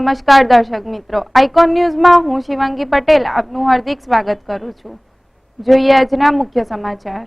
નમસ્કાર દર્શક મિત્રો, આઇકોન ન્યૂઝમાં હું શિવાંગી પટેલ આપનું હાર્દિક સ્વાગત કરું છું। જોઈએ આજના મુખ્ય સમાચાર।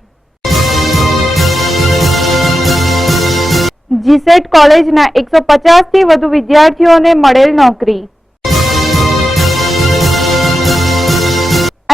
જીસેટ કોલેજના 150 થી વધુ વિદ્યાર્થીઓને મળેલ નોકરી।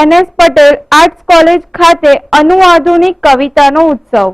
NS પટેલ આર્ટ્સ કોલેજ ખાતે અનુઆધુનિક કવિતાનો ઉત્સવ।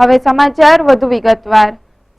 હવે સમાચાર વધુ વિગતવાર।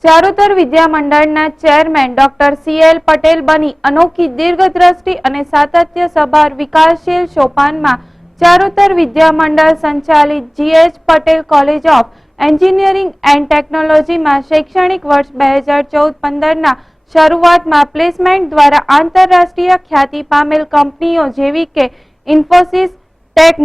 ચારુતર વિદ્યા મંડળના ચેરમેન ડોક્ટર CL પટેલ બની અનોખી દીર્ઘદ્રષ્ટિ અને સાતત્ય સભાર વિકાસશીલ સોપાનમાં ચારુતર વિદ્યા મંડળ સંચાલિત GH Patel college of engineering and ટેકનોલોજીમાં શૈક્ષણિક વર્ષ 2014-15ના શરૂઆતમાં પ્લેસમેન્ટ દ્વારા આંતરરાષ્ટ્રીય ખ્યાતિ પામેલ કંપનીઓ જેવી કે ઇન્ફોસિસ, ટેક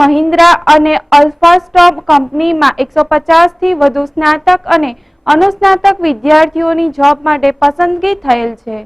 મહિન્દ્રા અને અલ્ફાસ્ટોમ કંપનીમાં 150 થી વધુ સ્નાતક અને અનુસ્નાતક વિદ્યાર્થીઓની જોબ માટે પસંદગી થયેલ છે।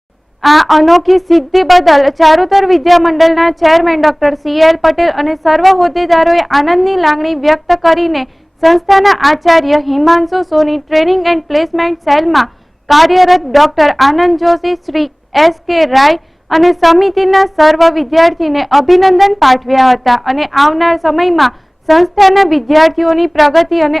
આ અનોખી સિદ્ધિ બદલ ચારુતર વિદ્યા મંડળના ચેરમેન ડોક્ટર CL પટેલ અને સર્વ હોદ્દેદારોએ આનંદની લાગણી વ્યક્ત કરીને સંસ્થાના આચાર્ય હિમાંશુ સોની, ટ્રેનિંગ એન્ડ પ્લેસમેન્ટ સેલમાં કાર્યરત ડોક્ટર આનંદ જોશી, શ્રી SK રાય અને સમિતિના સર્વ વિદ્યાર્થીને અભિનંદન પાઠવ્યા હતા અને આવનાર સમયમાં સંસ્થાના વિદ્યાર્થીઓની પ્રગતિ અને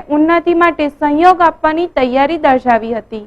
ઉન્નતિ માટે સહયોગ આપવાની તૈયારી દર્શાવી હતી।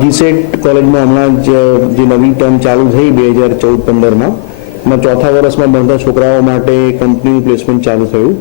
જીસેટ કોલેજમાં હમણાં જે નવી ટર્મ ચાલુ થઈ 2014-15માં ચોથા વર્ષમાં ભણતા છોકરાઓ માટે કંપનીનું પ્લેસમેન્ટ ચાલુ થયું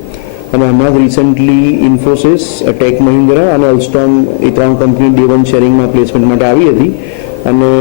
અને હમણાં રીસેન્ટલી ઇન્ફોસિસ, ટેક મહિન્દ્રા અને અલ્સ્ટોમ એ ત્રણ કંપની ડે વન શેરિંગમાં પ્લેસમેન્ટ માટે આવી હતી અને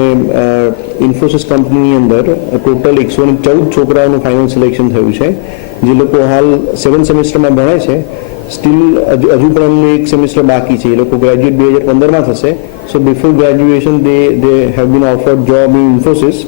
ઇન્ફોસિસ કંપનીની અંદર ટોટલ 114 છોકરાઓનું ફાઇનલ સિલેક્શન થયું છે, જે લોકો હાલ 7th સેમેસ્ટરમાં ભણે છે। સ્ટીલ હજુ પણ એમનું એક સેમેસ્ટર બાકી છે, એ લોકો ગ્રેજ્યુએટ 2015માં થશે। સો before graduation they have been offered job in Infosys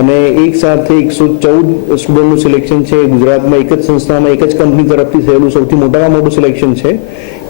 અને એક સાથે 114 સ્ટુડન્ટનું સિલેક્શન છે। ગુજરાતમાં એક જ સંસ્થામાં એક જ કંપની તરફથી થયેલું સૌથી મોટામાં મોટું સિલેક્શન છે।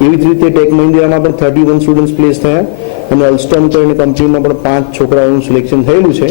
એવી જ રીતે ટેક મહિન્દ્રામાં પણ 31 સ્ટુડન્ટ્સ પ્લેસ થયા અને અલ્સ્ટોમ કરીને કંપનીમાં પણ 5 છોકરાઓનું સિલેક્શન થયેલું છે।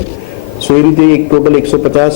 સો એ રીતે એક ટોટલ 150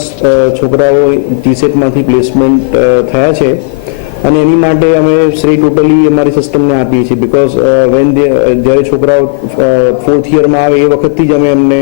છોકરાઓ જીસેટમાંથી પ્લેસમેન્ટ થયા છે અને એની માટે અમે શ્રેય ટોટલી અમારી સિસ્ટમને આપીએ છીએ બીકોઝ જ્યારે છોકરાઓ 4th યરમાં આવે એ વખતથી જ અમે એમને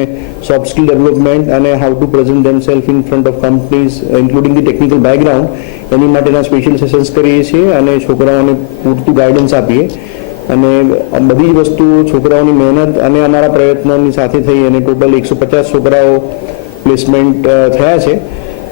સોફ્ટ સ્કિલ ડેવલપમેન્ટ અને how to present themself in front of companies including the technical background એની માટેના સ્પેશિયલ સેશન્સ કરીએ છીએ અને છોકરાઓને પૂરતું ગાઈડન્સ આપીએ અને બધી જ વસ્તુ છોકરાઓની મહેનત અને અમારા પ્રયત્નોની સાથે થઈ અને ટોટલ 150 છોકરાઓ પ્લેસમેન્ટ થયા છે।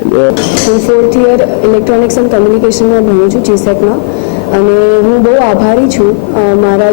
હું 4th યર ઇલેક્ટ્રોનિક્સ એન્ડ કમ્યુનિકેશનમાં ભણું છું જીસેટમાં અને હું બહુ આભારી છું મારા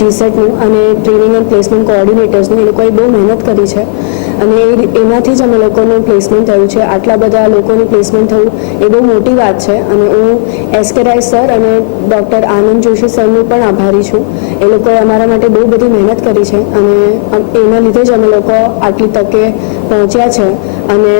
જીસેટનું અને ટ્રેનિંગ એન્ડ પ્લેસમેન્ટ કોઓર્ડિનેટર્સનું। એ લોકોએ બહુ મહેનત કરી છે અને એનાથી જ અમે લોકોનું પ્લેસમેન્ટ થયું છે। આટલા બધા લોકોનું પ્લેસમેન્ટ થયું એ બહુ મોટી વાત છે અને હું SK રાય સર અને ડૉક્ટર આનંદ જોશી સરનું પણ આભારી છું। એ લોકોએ અમારા માટે બહુ બધી મહેનત કરી છે અને એના લીધે જ અમે લોકો આટલી તકે પહોંચ્યા છે અને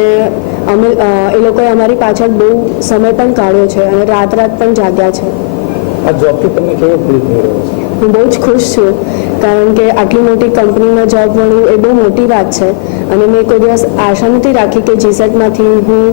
એ લોકોએ અમારી પાછળ બહુ સમય પણ કાઢ્યો છે અને રાત પણ જાગ્યા છે। આ જોબથી તમને કેવો ફીલ થઈ રહ્યો છે? હું બહુ જ ખુશ છું કારણ કે આટલી મોટી કંપનીમાં જોબ મળવું એ બહુ મોટી વાત છે અને મેં કોઈ દિવસ આશા નથી રાખી કે જીસેટમાંથી હું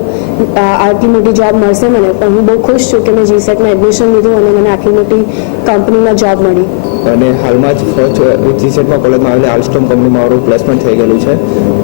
આટલી મોટી જોબ મળશે મને, પણ હું બહુ ખુશ છું કે મેં જીસેટમાં એડમિશન લીધું અને મને આટલી મોટી કંપનીમાં જોબ મળી। અને હાલમાં જ જીસેટમાં કોલેજમાં આવેલી આલ્સ્ટોમ કંપનીમાં મારું પ્લેસમેન્ટ થઈ ગયેલું છે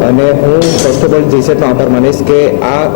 અને હું ફર્સ્ટ ઓફ ઓલ જીસેટનો આભાર માનીશ કે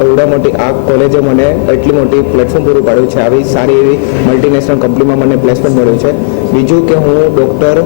એવડા મોટી આ કોલેજે મને એટલી મોટી પ્લેટફોર્મ પૂરું પાડ્યું છે, આવી સારી એવી મલ્ટીનેશનલ કંપનીમાં મને પ્લેસમેન્ટ મળ્યું છે। બીજું કે હું ડૉક્ટર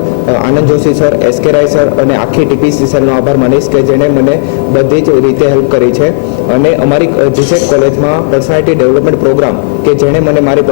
આનંદ જોશી સર, SK રાય સર અને આખી TPC સરનો આભાર માનીશ કે જેણે મને બધી જ રીતે હેલ્પ કરી છે અને અમારી જીસેટ કોલેજમાં પર્સનાલિટી ડેવલપમેન્ટ પ્રોગ્રામ કે જેણે મને મારી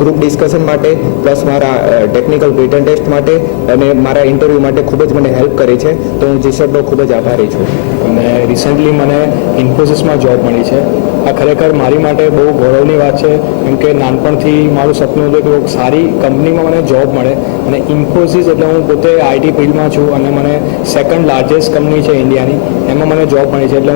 ગ્રુપ ડિસ્કશન માટે પ્લસ મારા ટેકનિકલ રિટન ટેસ્ટ માટે અને મારા ઇન્ટરવ્યૂ માટે ખૂબ જ મને હેલ્પ કરી છે, તો હું જીસેટનો ખૂબ જ આભારી છું. અને રિસન્ટલી મને ઇન્ફોસિસમાં જોબ મળી છે. આ ખરેખર મારી માટે બહુ ગૌરવની વાત છે, કેમ કે નાનપણથી મારું સપનું હતું કે એક સારી કંપનીમાં મને જોબ મળે. અને ઇન્ફોસિસ એટલે હું પોતે આઈટી ફિલ્ડમાં છું અને મને સેકન્ડ લાર્જેસ્ટ કંપની છે ઇન્ડિયાની, એમાં મને જોબ મળી છે. એટલે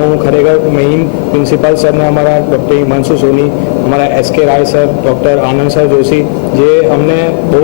હું ખરેખર મેઇન પ્રિન્સિપાલ સરને, અમારા ડૉક્ટર હિમાંશુ સોની, અમારા એસ.કે. રાય સર, ડૉક્ટર આનંદ સર જોશી, જે અમને બહુ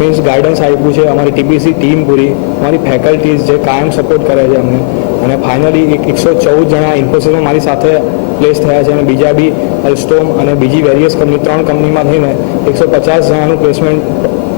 મીન્સ ગાઈડન્સ આપ્યું છે, અમારી ટીપીસી ટીમ પૂરી, અમારી ફેકલ્ટીઝ જે કાયમ સપોર્ટ કરે છે અમને. અને ફાઇનલી 114 જણા ઇન્ફોસિસમાં મારી સાથે પ્લેસ થયા છે અને બીજા બી અલ્સ્ટોમ અને બીજી વેરિયસ કંપની 3 કંપનીમાં થઈને 150 જણાનું પ્લેસમેન્ટ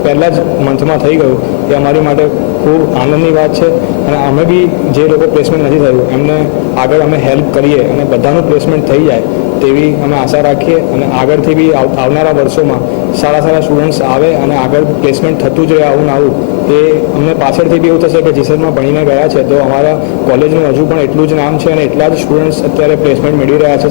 પહેલાં જ મંથમાં થઈ ગયું. એ અમારી માટે ખૂબ આનંદની વાત છે. અને અમે બી જે લોકો પ્લેસમેન્ટ નથી થયું એમને આગળ અમે હેલ્પ કરીએ અને બધાનું પ્લેસમેન્ટ થઈ જાય તેવી અમે આશા રાખીએ. અને આગળથી બી આવનારા વર્ષોમાં સારા સ્ટુડન્ટ્સ આવે અને આગળ પ્લેસમેન્ટ થતું જ રહે આવું ને આવું. એ અમને પાછળથી બી એવું થશે કે જીસેટમાં ભણીને ગયા છે તો અમારા કોલેજનું હજુ પણ એટલું જ નામ છે અને એટલા જ સ્ટુડન્ટ્સ અત્યારે પ્લેસમેન્ટ મેળવી રહ્યા છે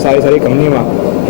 સારી કંપનીમાં.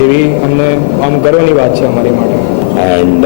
એવી અમને આમ ગર્વની વાત છે અમારી માટે. एंड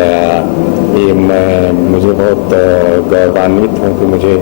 ये मुझे बहुत गौरवान्वित हूँ कि मुझे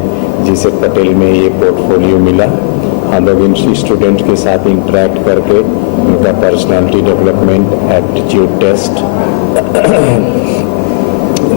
जीसेट पटेल में ये पोर्टफोलियो मिला. हम लोग इन स्टूडेंट के साथ इंटरेक्ट करके उनका personality development, aptitude test,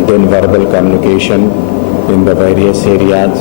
then verbal communication in the various areas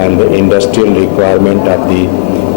and the industrial requirement of the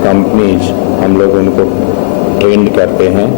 companies हम लोग उनको ट्रेंड करते हैं,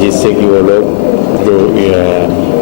जिससे कि वो लोग जो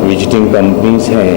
विजिटिंग कंपनीज हैं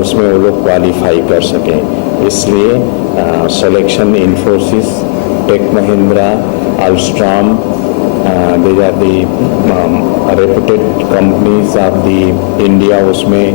उसमें वो लोग क्वालिफाई कर सकें. इसलिए selection Infosys, Tech Mahindra, Alstom, these are the reputed companies of the India. उसमें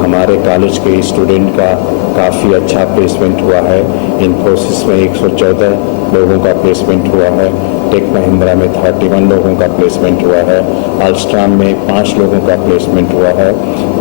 हमारे कॉलेज के स्टूडेंट का काफ़ी अच्छा प्लेसमेंट हुआ है. इन्फोसिस में 114 लोगों का प्लेसमेंट हुआ है, टेक महिंद्रा में 31 लोगों का प्लेसमेंट हुआ है, अल्स्ट्रॉम में 5 लोगों का प्लेसमेंट हुआ है.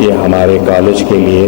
ये हमारे कॉलेज के लिए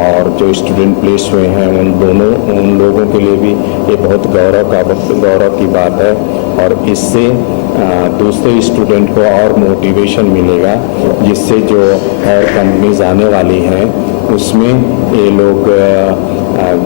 और जो स्टूडेंट प्लेस हुए हैं उन लोगों के लिए भी ये बहुत गौरव की बात है. और इससे दूसरे स्टूडेंट को और मोटिवेशन मिलेगा, जिससे जो और कंपनीज आने वाली हैं उसमें ये लोग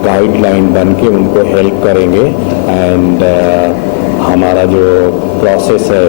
गाइडलाइन बन के उनको हेल्प करेंगे. एंड हमारा जो प्रोसेस है,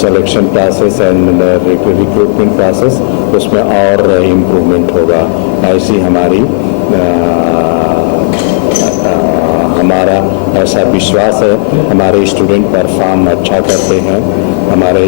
selection process and recruitment process, उसमें और इम्प्रूवमेंट होगा. ऐसी हमारा ऐसा विश्वास है. हमारे स्टूडेंट परफॉर्म अच्छा करते हैं, हमारे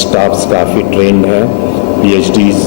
स्टाफ्स काफ़ी ट्रेंड हैं. PhDs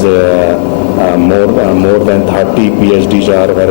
more than 30 PhDs are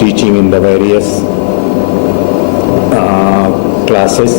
teaching in the various classes.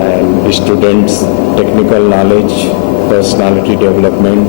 And students technical knowledge, personality development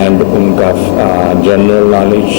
and उनका general knowledge,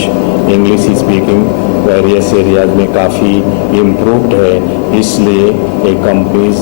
English speaking various areas में काफ़ी इम्प्रूव्ड है. इसलिए ये कंपनीज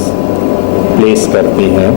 प्लेस करती हैं.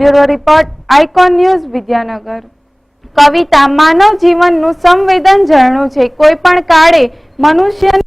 Bureau report, icon news, Vidyanagar. કવિતા માનવ જીવનનું સંવેદન ઝરણું છે. કોઈ પણ કાળે મનુષ્યને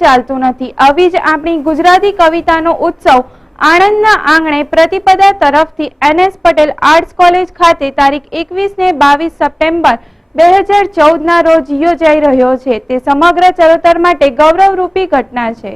ચાલતું નથી. આવી જ આપણી ગુજરાતી કવિતાનો ઉત્સવ આણંદના આંગણે પ્રતિપદા તરફથી NS પટેલ આર્ટ્સ કોલેજ ખાતે તારીખ 21 ને 22 સપ્ટેમ્બર 2014 ના રોજ યોજાઈ રહ્યો છે. તે સમગ્ર ચરોતર માટે ગૌરવરૂપી ઘટના છે.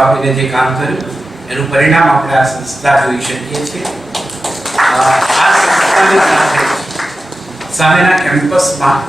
આપીને જે કામ કર્યું એનું પરિણામ આપણે આ સંસ્થા જોઈ શકીએ છીએ. આ સંસ્થાની સાથે સામેના કેમ્પસમાં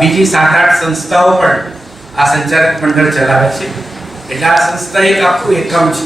બીજી 7-8 સંસ્થાઓ પણ આ સંચાલક મંડળ ચલાવે છે. એટલે આ સંસ્થા એક આખું એકમ છે,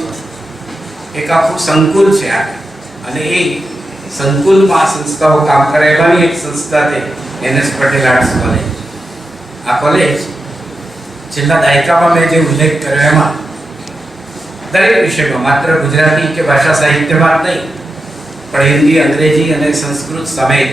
એક આખું સંકુલ છે આ. અને એ સંકુલમાં સંસ્થાઓ કામ કરે એવાની એક સંસ્થા છે NS પટેલ આર્ટ્સ કોલેજ. આ કોલેજ છેલ્લા દાયકામાં મેં જે ઉલ્લેખ કર્યો એમાં દરેક વિષયમાં, માત્ર ગુજરાતી કે ભાષા સાહિત્યમાં જ નહીં, પણ હિન્દી, અંગ્રેજી અને સંસ્કૃત સમેત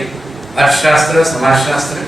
અર્થશાસ્ત્ર, સમાજશાસ્ત્ર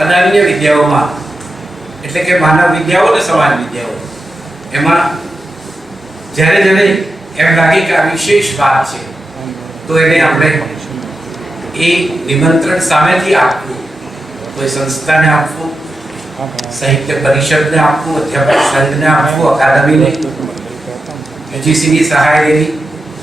અને અન્ય વિદ્યાઓમાં, એટલે કે માનવ વિદ્યાઓ અને સમાજ વિદ્યાઓ, એમાં જ્યારે જ્યારે એમ લાગે કે આ વિશેષ વાત છે તો એને આપણે એ નિમંત્રણ સામેથી આપવું, કોઈ સંસ્થાને આપવું, સાહિત્ય પરિષદને આપવું, અધ્યાપક સંઘને આપવું, અકાદમીને, UGCની સહાય લેવી,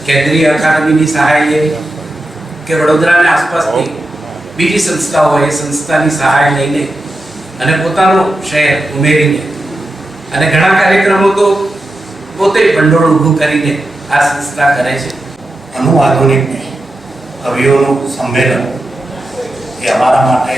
કેન્દ્રીય અકાદમીની સહાય લેવી, કે વડોદરાને આસપાસની બીજી સંસ્થાઓ હોય એ સંસ્થાની સહાય લઈને અને પોતાનું શહેર ઉમેરીને, અને ઘણા કાર્યક્રમો તો પોતે ભંડોળ ઊભું કરીને આ સંસ્થા કરે છે. આધુનિક કવિઓનું સંમેલન એ અમારા માટે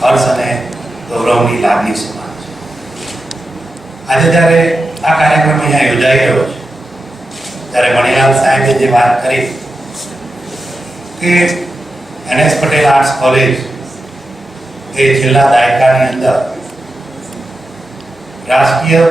હર્ષ અને ગૌરવની લાગણી સમાન છે. આજે જ્યારે આ કાર્યક્રમ અહીંયા યોજાઈ રહ્યો છે ત્યારે મણિલાલ સાહેબે જે વાત કરી કે NS પટેલ આર્ટ્સ કોલેજ એ છેલ્લા દાયકાની અંદર રાષ્ટ્રીય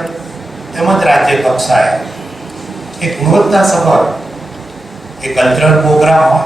તેમજ રાજ્ય કક્ષાએ એક ગુણવત્તાસભર એ કલ્ચરલ પ્રોગ્રામ હોય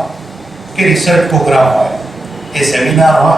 કે રિસર્ચ પ્રોગ્રામ હોય કે સેમિનાર હોય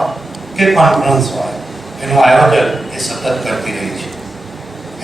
કે કોન્ફરન્સ હોય એનું આયોજન એ સતત કરતી રહી છે.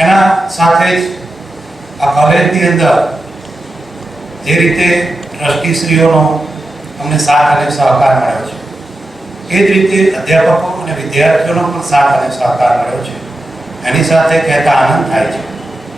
એના સાથે જ આ કોલેજની અંદર જે રીતે ટ્રસ્ટીશ્રીઓનો અમને સાથ અને સહકાર મળ્યો છે એ જ રીતે અધ્યાપકો અને વિદ્યાર્થીઓનો પણ સાથ અને સહકાર મળ્યો છે. એની સાથે કહેતા આનંદ થાય છે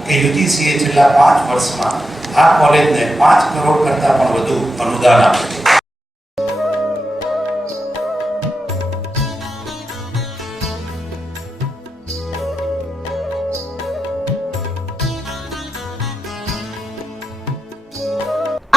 કે UGCએ છેલ્લા 5 વર્ષમાં આ કોલેજને 5 કરોડ કરતાં પણ વધુ અનુદાન આપ્યું છે.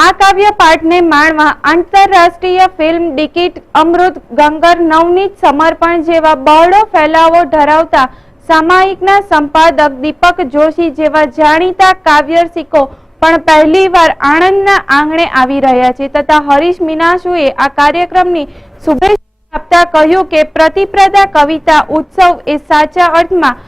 આ કાવ્ય પાઠને માણવા આંતરરાષ્ટ્રીય ફિલ્મ ડિકિટ, અમૃત, ગંગર, નવનીત, સમર્પણ જેવા બહોળો ફેલાવો ધરાવતા સામાયિકના સંપાદક દીપક જોશી જેવા જાણીતા કાવ્યરસિકો પણ પહેલીવાર આણંદના આંગણે આવી રહ્યા છે. તથા હરીશ મીનાશુએ આ કાર્યક્રમની શુભેચ્છા આપતા કહ્યું કે પ્રતિપ્રદા કવિતા ઉત્સવ એ સાચા અર્થમાં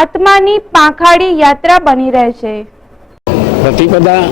આત્માની પાંખાડી યાત્રા બની રહેશે. પ્રતિપદા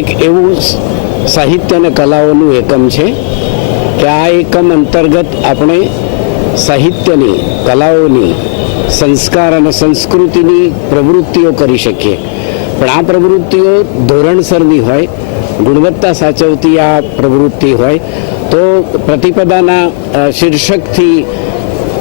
એક એવું સાહિત્ય અને કલાઓનું એકમ છે કે આ એકમ અંતર્ગત આપણે સાહિત્યની, કલાઓની, સંસ્કાર અને સંસ્કૃતિની પ્રવૃત્તિઓ કરી શકીએ. પણ આ પ્રવૃત્તિઓ ધોરણસરની હોય, ગુણવત્તા સાચવતી આ પ્રવૃત્તિ હોય તો પ્રતિપદાના શીર્ષકથી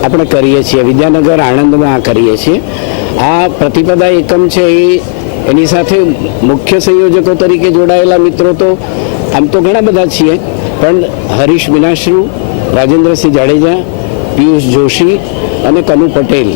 આપણે કરીએ છીએ. વિદ્યાનગર આણંદમાં આ કરીએ છીએ. આ પ્રતિપદા એકમ છે એની સાથે મુખ્ય સંયોજકો તરીકે જોડાયેલા મિત્રો તો આમ તો ઘણા બધા છીએ, પણ હરીશ મીનાશ્રુ, રાજેન્દ્રસિંહ જાડેજા, પિયુષ જોશી અને કનુ પટેલ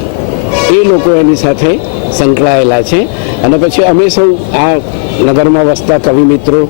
એ લોકો એની સાથે સંકળાયેલા છે. અને પછી અમે સૌ આ નગરમાં વસતા કવિ મિત્રો,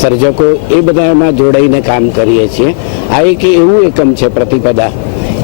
સર્જકો એ બધા એમાં જોડાઈને કામ કરીએ છીએ. આ એક એવું એકમ છે પ્રતિપદા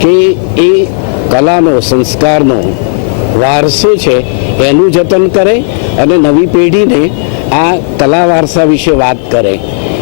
કે એ કલાનો, સંસ્કારનો વારસો છે એનું જતન કરે અને નવી પેઢીને આ કલા વારસા વિશે વાત કરે.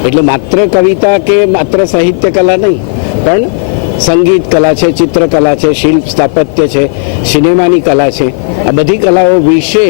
એટલે માત્ર કવિતા કે માત્ર સાહિત્ય કલા નહીં, પણ સંગીત કલા છે, ચિત્રકલા છે, શિલ્પ સ્થાપત્ય છે, સિનેમાની કલા છે. આ બધી કલાઓ વિશે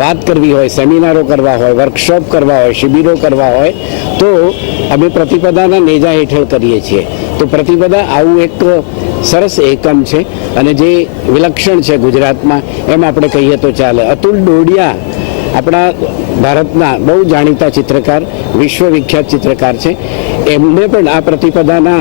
વાત કરવી હોય, સેમિનારો કરવા હોય, વર્કશોપ કરવા હોય, શિબિરો કરવા હોય તો અમે પ્રતિપદાના નેજા હેઠળ કરીએ છીએ. તો પ્રતિપદા આવું એક સરસ એકમ છે અને જે વિલક્ષણ છે ગુજરાતમાં એમ આપણે કહીએ તો ચાલે. અતુલ ડોડિયા આપણા ભારતના બહુ જાણીતા ચિત્રકાર, વિશ્વવિખ્યાત ચિત્રકાર છે. એમને પણ આ પ્રતિપદાના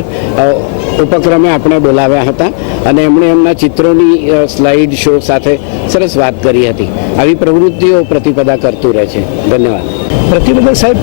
ઉપક્રમે આપણે બોલાવ્યા હતા અને એમણે એમના ચિત્રોની સ્લાઇડ શો સાથે સરસ વાત કરી હતી. આવી પ્રવૃત્તિઓ પ્રતિપદા કરતું રહે છે. ધન્યવાદ. પ્રતિપદા સાહેબ,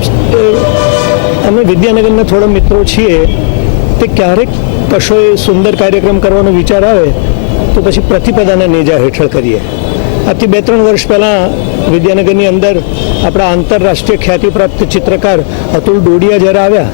અમે વિદ્યાનગરના થોડા મિત્રો છીએ તે ક્યારેક કશો સુંદર કાર્યક્રમ કરવાનો વિચાર આવે તો પછી પ્રતિપદાના નેજા હેઠળ કરીએ. આજથી 2-3 વર્ષ પહેલાં વિદ્યાનગરની અંદર આપણા આંતરરાષ્ટ્રીય ખ્યાતિપ્રાપ્ત ચિત્રકાર અતુલ ડોડિયા જ્યારે આવ્યા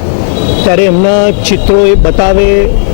ત્યારે એમના ચિત્રો એ બતાવે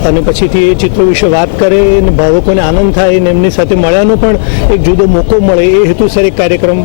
અને પછીથી એ ચિત્રો વિશે વાત કરે અને ભાવકોને આનંદ થાય અને એમની સાથે મળવાનો પણ એક જુદો મોકો મળે એ હેતુસર એક કાર્યક્રમ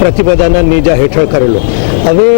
પ્રતિપદાના નેજા હેઠળ કરેલો. હવે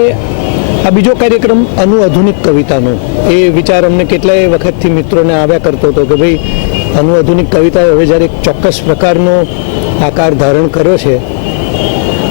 આ બીજો કાર્યક્રમ આધુનિક કવિતાનો એ વિચાર અમને કેટલાય વખતથી મિત્રોને આવ્યા કરતો હતો કે ભાઈ આધુનિક કવિતા હવે જ્યારે એક ચોક્કસ પ્રકારનો આકાર ધારણ કર્યો છે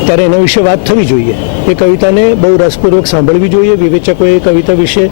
ત્યારે એના વિશે વાત થવી જોઈએ. એ કવિતાને બહુ રસપૂર્વક સાંભળવી જોઈએ, વિવેચકોએ કવિતા વિશે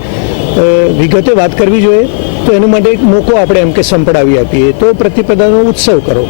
વિગતે વાત કરવી જોઈએ. તો એના માટે એક મોકો આપણે એમ કે સંપડાવી આપીએ તો પ્રતિપદાનો ઉત્સવ કરો.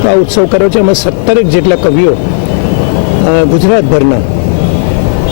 તો આ ઉત્સવ કર્યો છે એમાં 17 જેટલા કવિઓ ગુજરાતભરના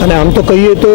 અને આમ તો કહીએ તો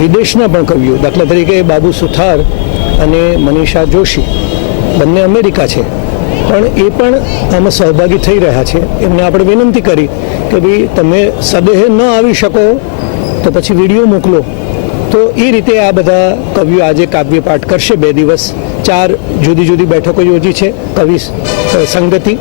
વિદેશના પણ કવિઓ, દાખલા તરીકે બાબુ સુથાર અને મનીષા જોશી બંને અમેરિકા છે પણ એ પણ આમાં સહભાગી થઈ રહ્યા છે. એમને આપણે વિનંતી કરી કે ભાઈ તમે સદેહે ન આવી શકો તો પછી વિડીયો મોકલો. તો એ રીતે આ બધા કવિઓ આજે કાવ્યપાઠ કરશે. 2 દિવસ 4 જુદી જુદી બેઠકો યોજી છે કવિ સંગતિ.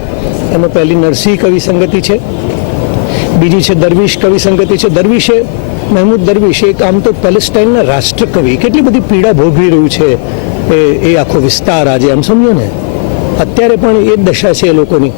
એમાં પહેલી નરસિંહ કવિ સંગતિ છે, બીજી છે દરવીશ કવિ સંગતિ છે. દરવીશે મહેમૂદ દરવીશ એક આમ તો પેલેસ્ટાઇનના રાષ્ટ્રકવિ, કેટલી બધી પીડા ભોગવી રહ્યું છે એ આખો વિસ્તાર આજે આમ સમજો ને, અત્યારે પણ એ જ દશા છે એ લોકોની.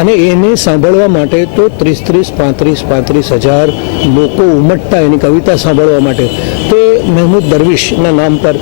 અને એને સાંભળવા માટે તો 35 હજાર લોકો ઉમટતા એની કવિતા સાંભળવા માટે. તો એ મહેમૂદ દરવીશના નામ પર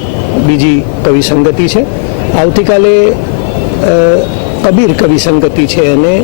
બીજી કવિ સંગતિ છે. આવતીકાલે કબીર કવિ સંગતિ છે અને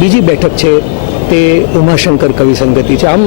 બીજી બેઠક છે તે ઉમાશંકર કવિ સંગતિ છે. આમ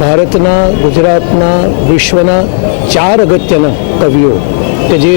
ભારતના, ગુજરાતના, વિશ્વના 4 અગત્યના કવિઓ કે જે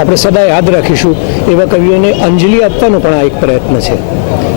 આપણે સદા યાદ રાખીશું એવા કવિઓને અંજલિ આપવાનો પણ આ એક પ્રયત્ન છે.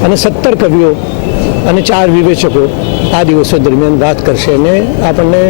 અને 17 કવિઓ અને 4 વિવેચકો આ દિવસો દરમિયાન વાત કરશે અને આપણને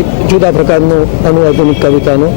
એક જુદા પ્રકારનો આધુનિક કવિતાનો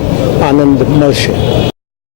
આનંદ મળશે.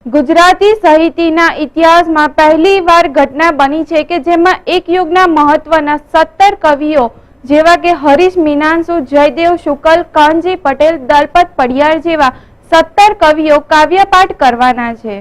ગુજરાતી સાહિત્યના ઇતિહાસમાં પહેલીવાર ઘટના બની છે કે જેમાં એક યુગના મહત્વના 17 કવિઓ જેવા કે હરીશ મીનાંશુ, જયદેવ શુકલ, કાનજી પટેલ, દલપત પડિયાર જેવા 17 કવિઓ કાવ્યપાઠ કરવાના છે.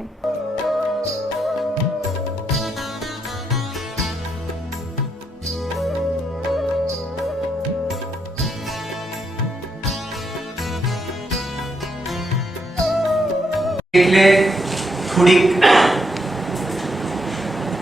એટલે થોડીક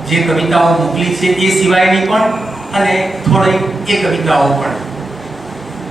જે કવિતાઓ મોકલી છે એ સિવાયની પણ અને થોડીક એ કવિતાઓ પણ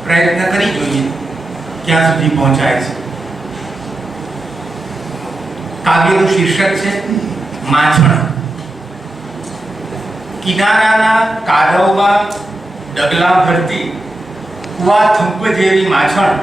પ્રયત્ન કરી જોઈએ ક્યાં સુધી પહોંચાય છે. કાવ્યનું શીર્ષક છે માછણ. કિનારાના કાદવમાં ડગલા ભરતી કુવા થંભ જેવી માછણ,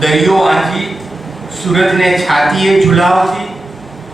દરિયો આંજી સૂરજને છાતીએ ઝુલાવતી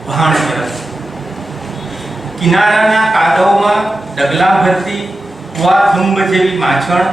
વહાણ તરફ. કિનારાના કાદવમાં ડગલા ભરતી કુવા થંભ જેવી માછણ,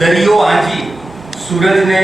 દરિયો આંજી સૂરજને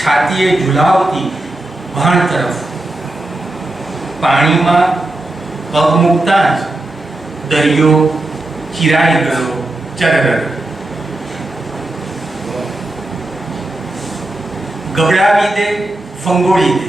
છાતીએ ઝુલાવતી વહાણ તરફ. પાણીમાં પગ મૂકતા જ દરિયો ચિરાઈ ગયો ચરર. ગબડાવી દે ફંગોળી દે.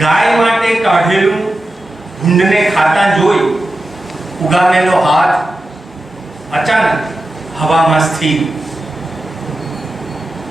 ગાય માટે કાઢેલું ભૂંડને ખાતા જોઈ ઉગામેલો હાથ અચાનક હવામાં સ્થિર.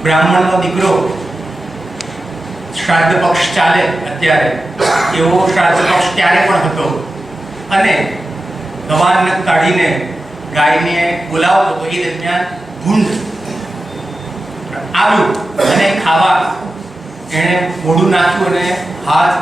બ્રાહ્મણનો દીકરો, શ્રાદ્ધ પક્ષ ચાલે અત્યારે, એવો શ્રાદ્ધ પક્ષ ત્યારે પણ હતો અને ગવાન કાઢીને ગાયને બોલાવતો તો એ દરમિયાન ભૂંડ આવ્યું અને ખાવા એણે મોઢું નાખ્યું અને હાથ.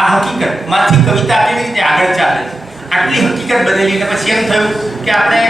આ હકીકત માંથી કવિતા કેવી રીતે આગળ ચાલે છે, આટલી હકીકત બદલી અને પછી એમ થયું કે આપણે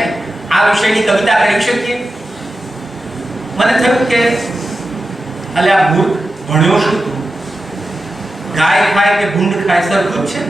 આ વિષયની કવિતા કરી શકીએ. મને થયું કે અલ્યા મૂર્ખ, ભણ્યો શું તું? ગાય ખાય કે ભૂંડ ખાય સરખું જ છે.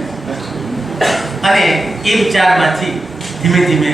અને એ વિચારમાંથી ધીમે ધીમે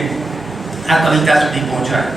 આ કવિતા સુધી પહોંચાય.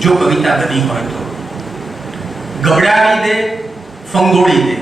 જો કવિતા બની હોય તો ગબડાવી દે ફંગોળી દે.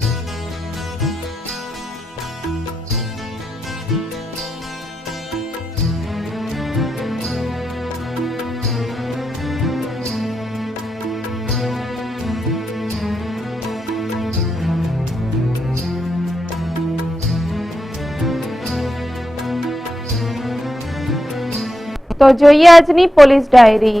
તો જોઈએ આજની પોલીસ ડાયરી.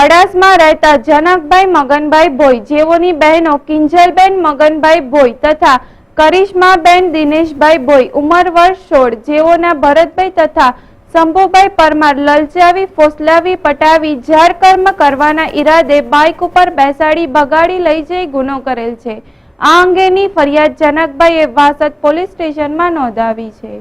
અડાસમાં રહેતા જનકભાઈ મગનભાઈ ભોઈ જેઓની બહેનો કિંજલબેન મગનભાઈ ભોઈ તથા કરિશ્માબેન દિનેશભાઈ ભોઈ ઉંમર વર્ષ 16 જેઓના ભરતભાઈ તથા શંભુભાઈ પરમાર લલચાવી ફોસલાવી પટાવી જાર કર્મ કરવાના ઈરાદે બાઇક ઉપર બેસાડી બગાડી લઈ જઈ ગુનો કરેલ છે. આ અંગેની ફરિયાદ જનકભાઈએ વાસદ પોલીસ સ્ટેશનમાં નોંધાવી છે.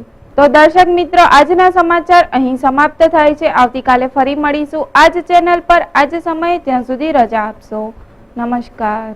તો દર્શક મિત્રો, આજના સમાચાર અહીં સમાપ્ત થાય છે. આવતીકાલે ફરી મળીશું આ જ ચેનલ પર આ જ સમયે. ત્યાં સુધી રજા આપશો. નમસ્કાર.